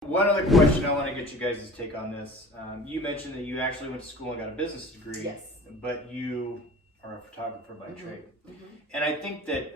One other question I want to get you guys' take on this. You mentioned that you actually went to school and got a business degree. Yes. But you are a photographer by trade. Mm-hmm. And I think that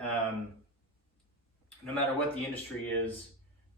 no matter what the industry is,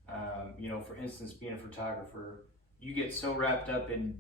for instance, being a photographer, you get so wrapped up in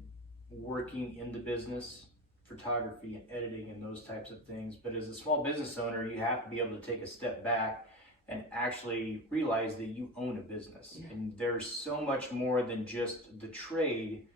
working in the business, photography and editing and those types of things. But as a small business owner, you have to be able to take a step back and actually realize that you own a business. Yeah. And there's so much more than just the trade.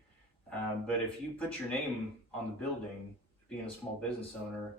But if you put your name on the building, being a small business owner,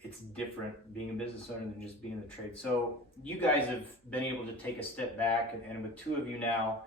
it's different being a business owner than just being in the trade. So you guys have been able to take a step back, and with two of you now,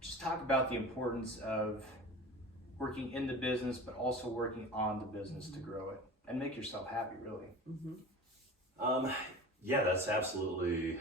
just talk about the importance of working in the business, but also working on the business to grow it and make yourself happy, really. Yeah, that's absolutely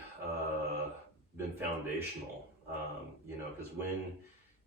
been foundational, because if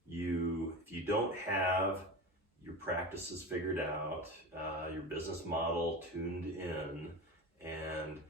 you don't have your practices figured out, your business model tuned in, and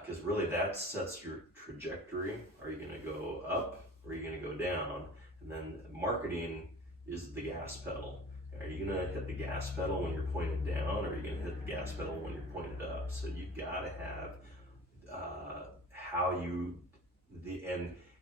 because really that sets your trajectory. Are you going to go up or are you going to go down? And then marketing is the gas pedal. Are you going to hit the gas pedal when you're pointed down, or are you going to hit the gas pedal when you're pointed up? So you got to have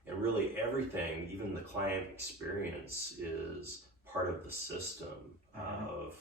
and really everything, even the client experience, is part of the system of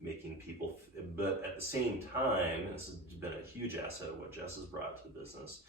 making people. But at the same time, this has been a huge asset of what Jess has brought to the business,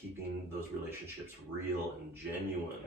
keeping those relationships real and genuine,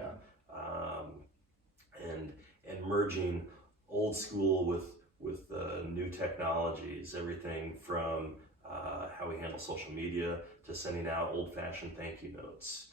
and merging old school with new technologies, everything from how we handle social media to sending out old-fashioned thank you notes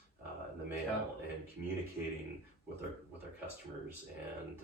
in the mail, and communicating with our customers. And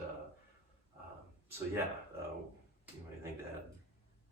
what do you think, Dad?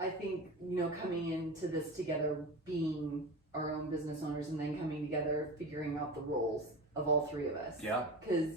I think, coming into this together, being our own business owners, and then coming together, figuring out the roles of all three of us. Yeah. Because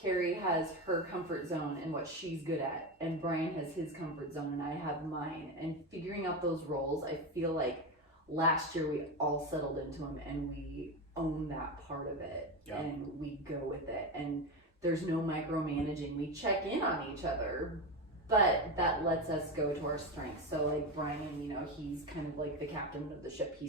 Carrie has her comfort zone and what she's good at, and Brian has his comfort zone and I have mine. And figuring out those roles, I feel like last year we all settled into them and we own that part of it, and we go with it. And there's no micromanaging. We check in on each other, but that lets us go to our strengths. So like Brian, he's kind of like the captain of the ship. He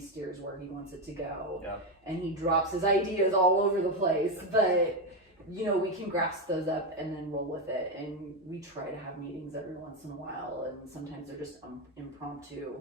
steers where he wants it to go, and he drops his ideas all over the place, but we can grasp those up and then roll with it. And we try to have meetings every once in a while, and sometimes they're just impromptu,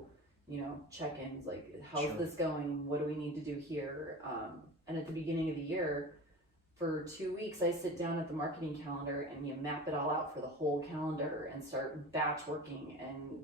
check-ins, like, how's this going? What do we need to do here? And at the beginning of the year, for 2 weeks, I sit down at the marketing calendar and you map it all out for the whole calendar and start batch working, and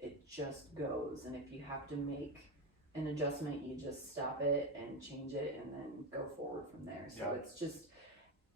it just goes. And if you have to make an adjustment, you just stop it and change it and then go forward from there. So it's just,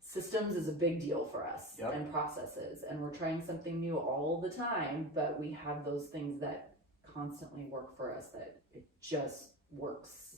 systems is a big deal for us, and processes, and we're trying something new all the time, but we have those things that constantly work for us, that it just works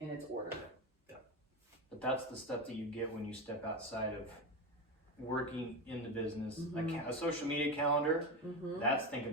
in its order. But that's the stuff that you get when you step outside of working in the business. A social media calendar, that's thinking